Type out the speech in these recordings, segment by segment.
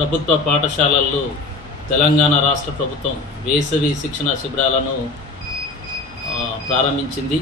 ప్రభుత్వ పాఠశాలల్లో తెలంగాణ రాష్ట్ర ప్రభుత్వం వేసవి శిక్షణ శిబిరాలను ప్రారంభించింది.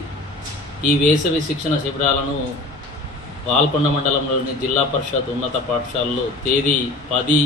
ఈ వేసవి శిక్షణ శిబిరాలను పాల్కొండ మండలంలోని జిల్లా పరిషత్ ఉన్నత పాఠశాలలో తేదీ 10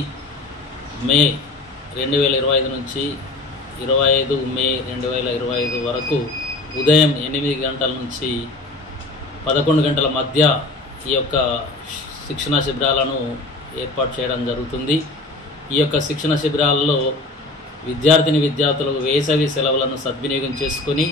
మే 2025 నుంచి 25 మే 2025 వరకు ఉదయం 8 గంటల నుంచి 11 గంటల మధ్య ఈ యొక్క శిక్షణ శిబిరాలను ఏర్పాటు చేయడం జరుగుతుంది. ఈ యొక్క శిక్షణ శిబిరాల్లో విద్యార్థులు వేసవి సెలవులను సద్వినియోగం చేసుకొని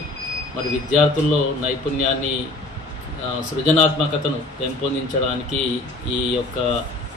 మరి విద్యార్థుల్లో నైపుణ్యాన్ని సృజనాత్మకతను పెంపొందించడానికి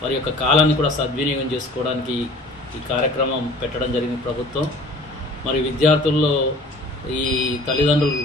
వారి యొక్క కాలాన్ని కూడా సద్వినియోగం చేసుకోవడానికి ఈ కార్యక్రమం పెట్టడం జరిగింది ప్రభుత్వం. మరి విద్యార్థుల్లో ఈ తల్లిదండ్రులు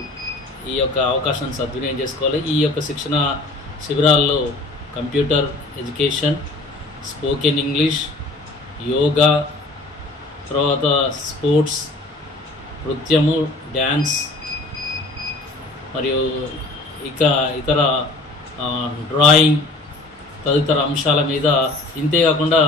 ఈ యొక్క అవకాశాన్ని సద్వినియోగం చేసుకోవాలి. ఈ యొక్క శిక్షణ శిబిరాల్లో computer education, spoken English, yoga, తర్వాత స్పోర్ట్స్, నృత్యము, డ్యాన్స్ మరియు ఇతర డ్రాయింగ్ తదితర అంశాల మీద, ఇంతేకాకుండా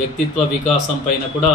వ్యక్తిత్వ వికాసం పైన కూడా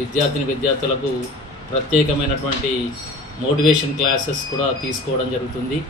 విద్యార్థులకు ప్రత్యేకమైనటువంటి మోటివేషన్ క్లాసెస్ కూడా తీసుకోవడం జరుగుతుంది.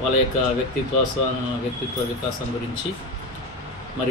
వాళ్ళ యొక్క వ్యక్తిత్వ వికాసం గురించి మరి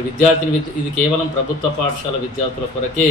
ఇది కేవలం ప్రభుత్వ పాఠశాల విద్యార్థుల కొరకే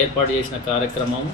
ఏర్పాటు చేసిన కార్యక్రమం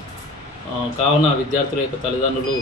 కావున విద్యార్థుల యొక్క తల్లిదండ్రులు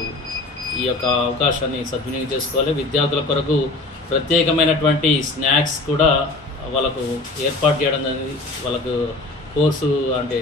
ఈ యొక్క అవకాశాన్ని సద్వినియోగం చేసుకోవాలి. విద్యార్థుల కొరకు ప్రత్యేకమైనటువంటి స్నాక్స్ కూడా వాళ్ళకు ఏర్పాటు చేయడం అనేది, వాళ్ళకు కోర్సు అంటే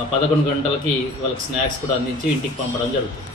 11 గంటలకి వాళ్ళకి స్నాక్స్ కూడా అందించి ఇంటికి పంపడం జరుగుతుంది.